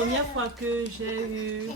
première fois que j'ai eu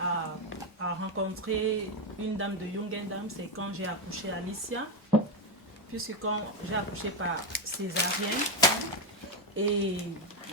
à rencontrer une dame de Jungendam, c'est quand j'ai accouché Alicia. Puisque quand j'ai accouché par césarienne, et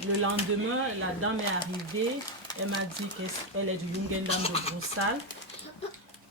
le lendemain, la dame est arrivée, elle m'a dit qu'elle est du Jungendam de Bruxelles.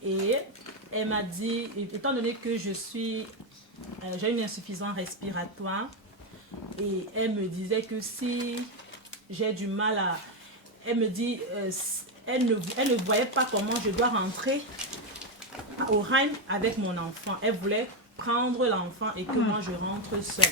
Et elle m'a dit, étant donné que j'ai une insuffisance respiratoire, et elle me disait que si j'ai du mal à... Elle me dit, elle ne voyait pas comment je dois rentrer au Rhin avec mon enfant. Elle voulait prendre l'enfant et que moi je rentre seule.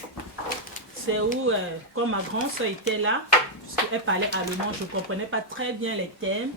C'est où, comme ma grande soeur était là, puisqu'elle parlait allemand, je ne comprenais pas très bien les thèmes.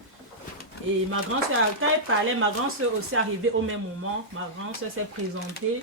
Et ma grande soeur, quand elle parlait, ma grande soeur aussi arrivait au même moment. Ma grande soeur s'est présentée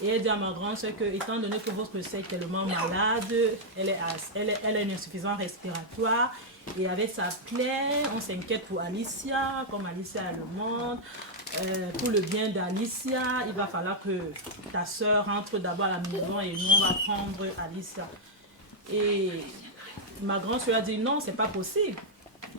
et elle dit à ma grande soeur que, étant donné que votre soeur est tellement malade, elle a une insuffisance respiratoire. Et avec sa plaie, on s'inquiète pour Alicia, comme Alicia est allemande. Pour le bien d'Alicia, il va falloir que ta soeur rentre d'abord à la maison et nous on va prendre Alicia. Et ma grande soeur a dit non, c'est pas possible.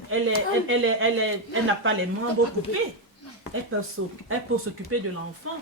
Elle n'a pas les membres occupés. Elle peut s'occuper de l'enfant.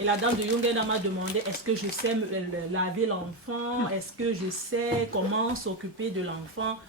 Et la dame de Jungendam m'a demandé est-ce que je sais laver l'enfant, est-ce que je sais comment s'occuper de l'enfant.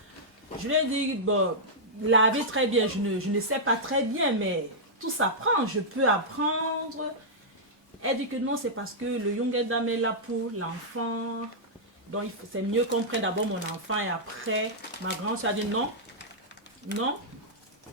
Je lui ai dit bon, laver très bien, je ne sais pas très bien, mais tout s'apprend, je peux apprendre. Elle dit que non, c'est parce que le Jungendam est là pour l'enfant. Donc c'est mieux qu'on prenne d'abord mon enfant et après, ma grande soeur a dit non, non,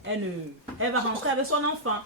elle va rentrer avec son enfant.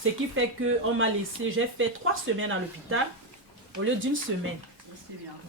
Ce qui fait qu'on m'a laissé, j'ai fait 3 semaines à l'hôpital au lieu d'une semaine.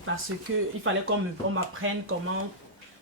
Parce qu'il fallait qu'on m'apprenne comment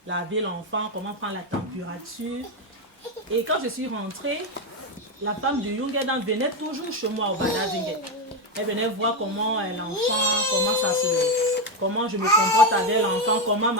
laver l'enfant, comment prendre la température. Et quand je suis rentrée, la femme du Jungendam venait toujours chez moi au Badazingen. Elle venait voir comment l'enfant, comment je me comporte avec l'enfant, comment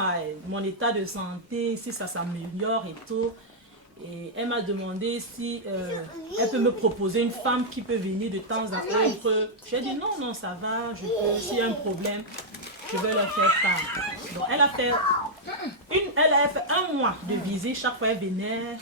mon état de santé, si ça s'améliore et tout. Et elle m'a demandé si elle peut me proposer une femme qui peut venir de temps à autre. J'ai dit non, non, ça va, s'il y a un problème, je vais leur faire part. Donc elle a fait 1 mois de visite, chaque fois elle venait.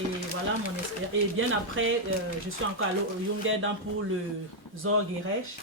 Et voilà mon expérience. Et bien après, je suis encore allée au Jungendam pour le Zorgerecht.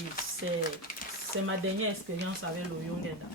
Et c'est ma dernière expérience avec le Jungendam.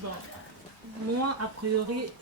Bon, moi, a priori,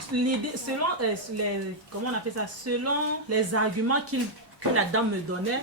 selon comment on appelle ça, selon les arguments que la dame me donnait,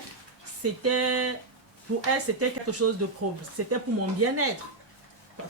pour elle, c'était quelque chose de probable. C'était pour mon bien-être.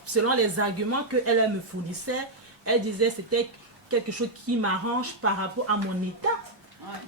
Selon les arguments qu'elle me fournissait, elle disait que c'était quelque chose qui m'arrange par rapport à mon état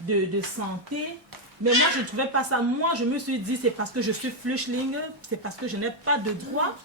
de santé. Mais moi, je ne trouvais pas ça. Moi, je me suis dit, c'est parce que je suis flüchtling, c'est parce que je n'ai pas de droit.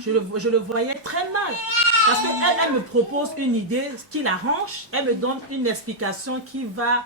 Je le voyais très mal. Parce qu'elle me propose une idée qui l'arrange. Elle me donne une explication qui va,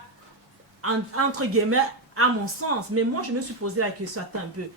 entre guillemets, à mon sens. Mais moi, je me suis posé la question, attends un peu.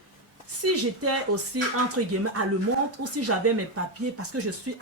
Si j'étais aussi, entre guillemets, allemande, ou si j'avais mes papiers, parce que je suis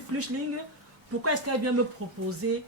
flüchtling, pourquoi est-ce qu'elle vient me proposer,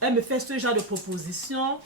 elle me fait ce genre de proposition?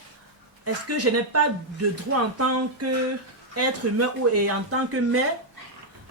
Est-ce que je n'ai pas de droit en tant qu'être humain et en tant que mère?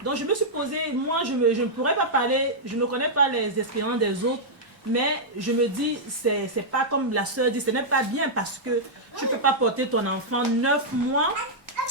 Donc je me suis posé, moi je ne pourrais pas parler, je ne connais pas les expériences des autres, mais je me dis, c'est pas comme la soeur dit, ce n'est pas bien parce que tu ne peux pas porter ton enfant 9 mois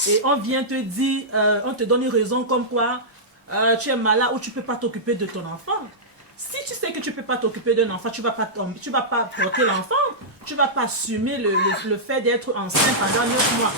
et on vient te dire, on te donne une raison comme quoi tu es malade ou tu ne peux pas t'occuper de ton enfant. Si tu sais que tu ne peux pas t'occuper d'un enfant, tu ne vas pas porter l'enfant, tu ne vas pas assumer le fait d'être enceinte pendant 9 mois.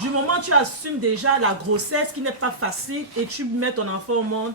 Du moment où tu assumes déjà la grossesse qui n'est pas facile et tu mets ton enfant au monde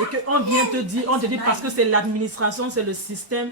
et qu'on vient te dire, on te dit parce que c'est l'administration, c'est le système,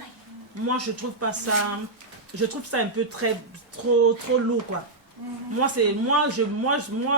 moi je trouve pas ça, je trouve ça un peu trop lourd quoi. Moi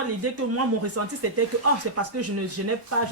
l'idée que moi mon ressenti c'était que c'est parce que je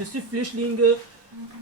suis flüchtling,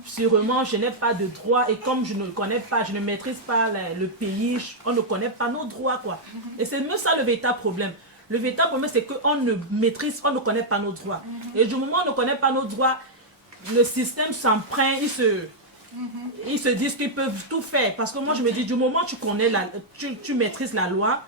sûrement je n'ai pas de droit et comme je ne connais pas, je ne maîtrise pas le pays, on ne connaît pas nos droits quoi. Et c'est même ça le véritable problème. Le véritable problème, c'est qu'on ne maîtrise, on ne connaît pas nos droits. Et du moment où on ne connaît pas nos droits, le système s'en prend, ils se disent qu'ils peuvent tout faire. Parce que moi, je me dis, du moment où tu connais, tu maîtrises la loi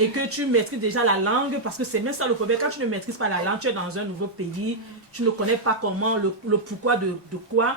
et que tu maîtrises déjà la langue, parce que c'est même ça le problème. Quand tu ne maîtrises pas la langue, tu es dans un nouveau pays, tu ne connais pas comment, le pourquoi de quoi.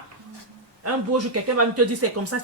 un beau jour, quelqu'un va me te dire c'est comme ça,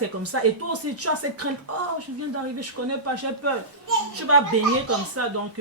et toi aussi tu as cette crainte, oh je viens d'arriver, je connais pas, j'ai peur. Tu vas baigner comme ça, donc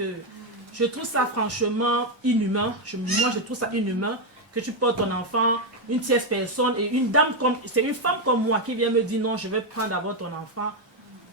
je trouve ça franchement inhumain. Moi je trouve ça inhumain que tu portes ton enfant, une tierce personne, et une dame comme, c'est une femme comme moi qui vient me dire non, je vais prendre d'abord ton enfant.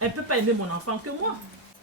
Elle ne peut pas aimer mon enfant que moi.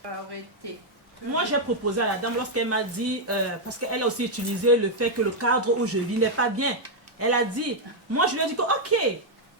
Arrêtez. Moi, j'ai proposé à la dame lorsqu'elle m'a dit, parce qu'elle a aussi utilisé le fait que le cadre où je vis n'est pas bien. Elle a dit, moi je lui ai dit que ok,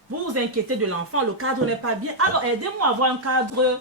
vous vous inquiétez de l'enfant, le cadre n'est pas bien, alors aidez-moi à avoir un cadre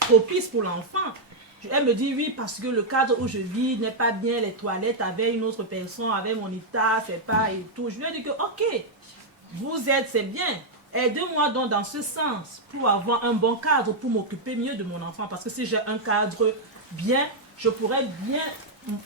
propice pour l'enfant. Elle me dit oui, parce que le cadre où je vis n'est pas bien, les toilettes avec une autre personne, avec mon état, c'est pas et tout. Je lui ai dit que ok, vous êtes, c'est bien. Aidez-moi donc dans ce sens pour avoir un bon cadre, pour m'occuper mieux de mon enfant. Parce que si j'ai un cadre bien, je pourrais bien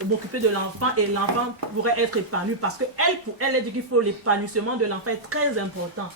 m'occuper de l'enfant et l'enfant pourrait être épanoui. Parce qu'elle, pour elle, elle dit qu'il faut l'épanouissement de l'enfant est très important.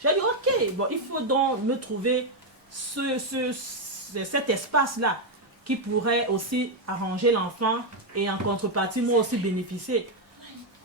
J'ai dit ok, bon, il faut donc me trouver cet espace-là qui pourrait aussi arranger l'enfant et en contrepartie, moi aussi bénéficier.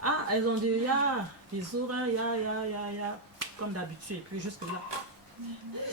Ah, elles ont dit, ya, bisous, ya, comme d'habitude. Et puis jusque-là,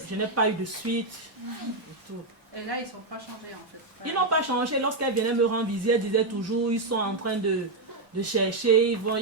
je n'ai pas eu de suite. Et tout. Et là, ils ne sont pas changés en fait. Ils n'ont pas changé. Lorsqu'elle venait me rendre visite, elle disait toujours, ils sont en train de chercher, ils vont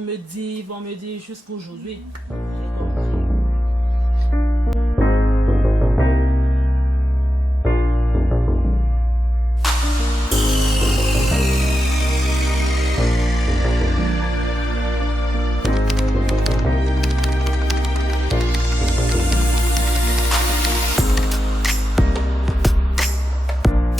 me dire jusqu'aujourd'hui.